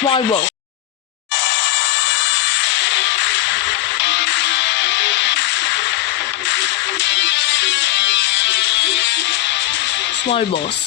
Small boss. Small boss.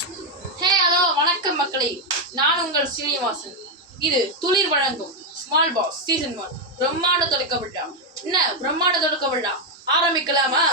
Hello வணக்கம் மக்களே, நான் உங்கள் ஸ்ரீனிவாசன். இது துளிர் வழங்கும் ஸ்மால் பாஸ் சீசன் 1 பிரம்மாண்ட தொடக்க விழா. என்ன பிரம்மாண்ட தொடக்க விழா ஆரம்பிக்கலாமா?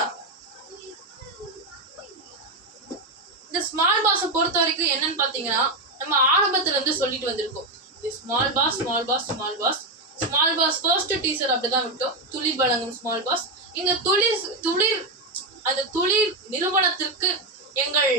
இந்த ஸ்மால் பாஸை பொறுத்த வரைக்கும் என்னன்னு பார்த்தீங்கன்னா, நம்ம ஆரம்பத்துல இருந்து சொல்லிட்டு வந்திருக்கோம். இது small pass small pass small pass small pass first teaser அப்படிதான் விட்டோம். துளிர் வழங்கும் ஸ்மால் பாஸ். இங்க அந்த துளிர் நிறுவனத்திற்கு எங்கள்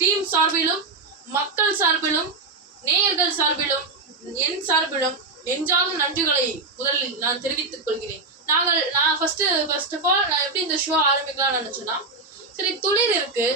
டீம் சார்பிலும் மக்கள் சார்பிலும் நேயர்கள் சார்பிலும் என் சார்பிலும் நெஞ்சாலும் நன்றிகளை முதலில் நான் தெரிவித்துக் கொள்கிறேன். நான் ஃபர்ஸ்ட் ஆஃப் ஆல் நான் எப்படி இந்த ஷோ ஆரம்பிக்கலாம்னு நினைச்சேன்னா, சரி துளிர் இருக்கு,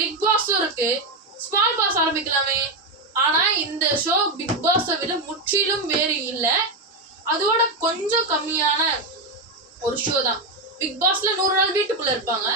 பிக் பாஸும் இருக்கு, ஸ்மால் பாஸ் ஆரம்பிக்கலாமே. ஆனா இந்த ஷோ பிக் பாஸை விட முற்றிலும் வேறு இல்லை, அதோட கொஞ்சம் கம்மியான ஒரு ஷோ தான். பிக் பாஸ்ல 100 நாள் வீட்டுக்குள்ள இருப்பாங்க,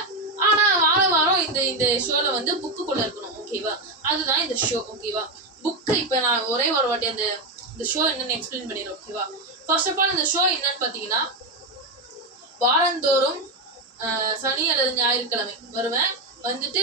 ஆனா வாரம் இந்த ஷோல வந்து புக்குக்குள்ள இருக்கணும். ஓகேவா? அதுதான் இந்த ஷோ. ஓகேவா? புக்கு இப்ப நான் ஒரே ஒரு வாட்டி இந்த ஷோ என்னன்னு எக்ஸ்பிளைன் பண்ணிடுறேன். ஓகேவா? ஃபர்ஸ்ட் ஆஃப் ஆல் இந்த ஷோ என்னன்னு பாத்தீங்கன்னா, வாரந்தோறும் சனி அல்லது ஞாயிற்றுக்கிழமை வருவேன், வந்துட்டு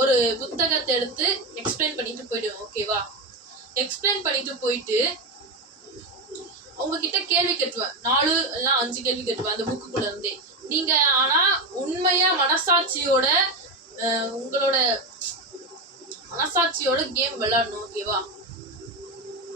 ஒரு புத்தகத்தை எடுத்து எக்ஸ்பிளைன் பண்ணிட்டு போயிடுவேன். ஓகேவா? எக்ஸ்பிளைன் பண்ணிட்டு போயிட்டு உங்ககிட்ட கேள்வி கேட்டுவேன். 4 இல்ல 5 கேள்வி கேட்டுவேன் அந்த புக்குக்குள்ள இருந்தே. நீங்க ஆனா உண்மையா உங்களோட மனசாட்சியோட கேம் விளையாடணும். ஓகேவா?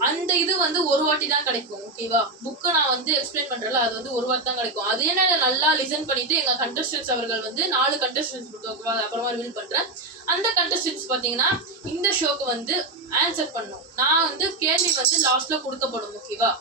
அந்த இது வந்து ஒரு வாட்டி தான் கிடைக்கும். ஓகேவா? புக்கை நான் வந்து எக்ஸ்பிளைன் பண்றேன்ல, அது வந்து ஒரு வாட்டி தான் கிடைக்கும். அதே நான் நல்லா லிசன் பண்ணிட்டு எங்க கண்டஸ்டன்ஸ் அவர்கள் வந்து 4 கண்டஸ்டன்ஸ் ஓகேவா, அப்புறமா ரிவீல் பண்றேன். அந்த கண்டஸ்டன்ஸ் பாத்தீங்கன்னா இந்த ஷோக்கு வந்து ஆன்சர் பண்ணும். நான் வந்து கேள்வி வந்து லாஸ்ட்ல கொடுக்கப்படும். ஓகேவா?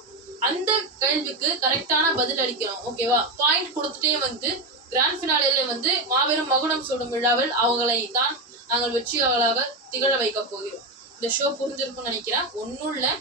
அந்த கேள்விக்கு கரெக்டான பதில் அளிக்கணும். ஓகேவா? பாயிண்ட் கொடுத்துட்டே வந்து கிராண்ட் ஃபினாலேல வந்து மாபெரும் மகுடம் சூடும் விழாவில் அவங்களை தான் நாங்கள் வெற்றியாளராக திகழ வைக்க போகிறோம். இந்த ஷோ புரிஞ்சிருக்கும்னு நினைக்கிறேன். ஒன்றும் இல்லை,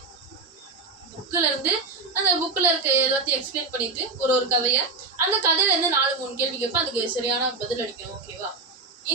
புக்கில் இருந்து அந்த புக்கில் இருக்க எல்லாத்தையும் எக்ஸ்பிளைன் பண்ணிட்டு ஒரு கதையை, அந்த கதையில இருந்து 4-3 கேள்வி கேட்பேன், அதுக்கு சரியான பதில் அளிக்கணும். ஓகேவா?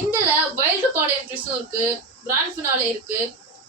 இதில் வைல்டு கார்டு என்ட்ரிஸும் இருக்கு, கிராண்ட் ஃபினாலே இருக்கு,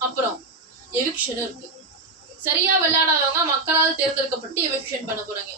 அப்புறம் எவிக்ஷனும் இருக்கு. சரியா விளையாடாதவங்க மக்களால் தேர்ந்தெடுக்கப்பட்டு எவிக்ஷன் பண்ண போறாங்க.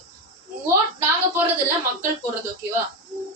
ஓட் நாங்க போடுறது இல்ல, மக்கள் போடுறது. ஓகேவா?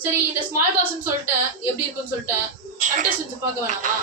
சரி, இந்த ஸ்மால் பாஸ்ன்னு சொல்லிட்டேன், எப்படி இருக்குன்னு சொல்லிட்டேன். கண்டஸ்டன்ஸ் பார்க்க வேணாமா?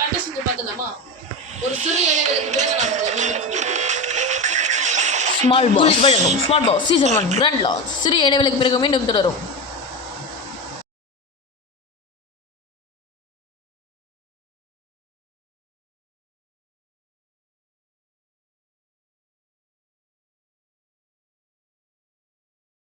கண்டஸ்டன்ஸ் பார்க்கலாமா? ஒரு சிறிய இடைவெளிக்கு பிறகு நான் small boss season 1 grand launch. சிறிய இடைவெளிக்கு பிறகு மீண்டும் தொடரும்.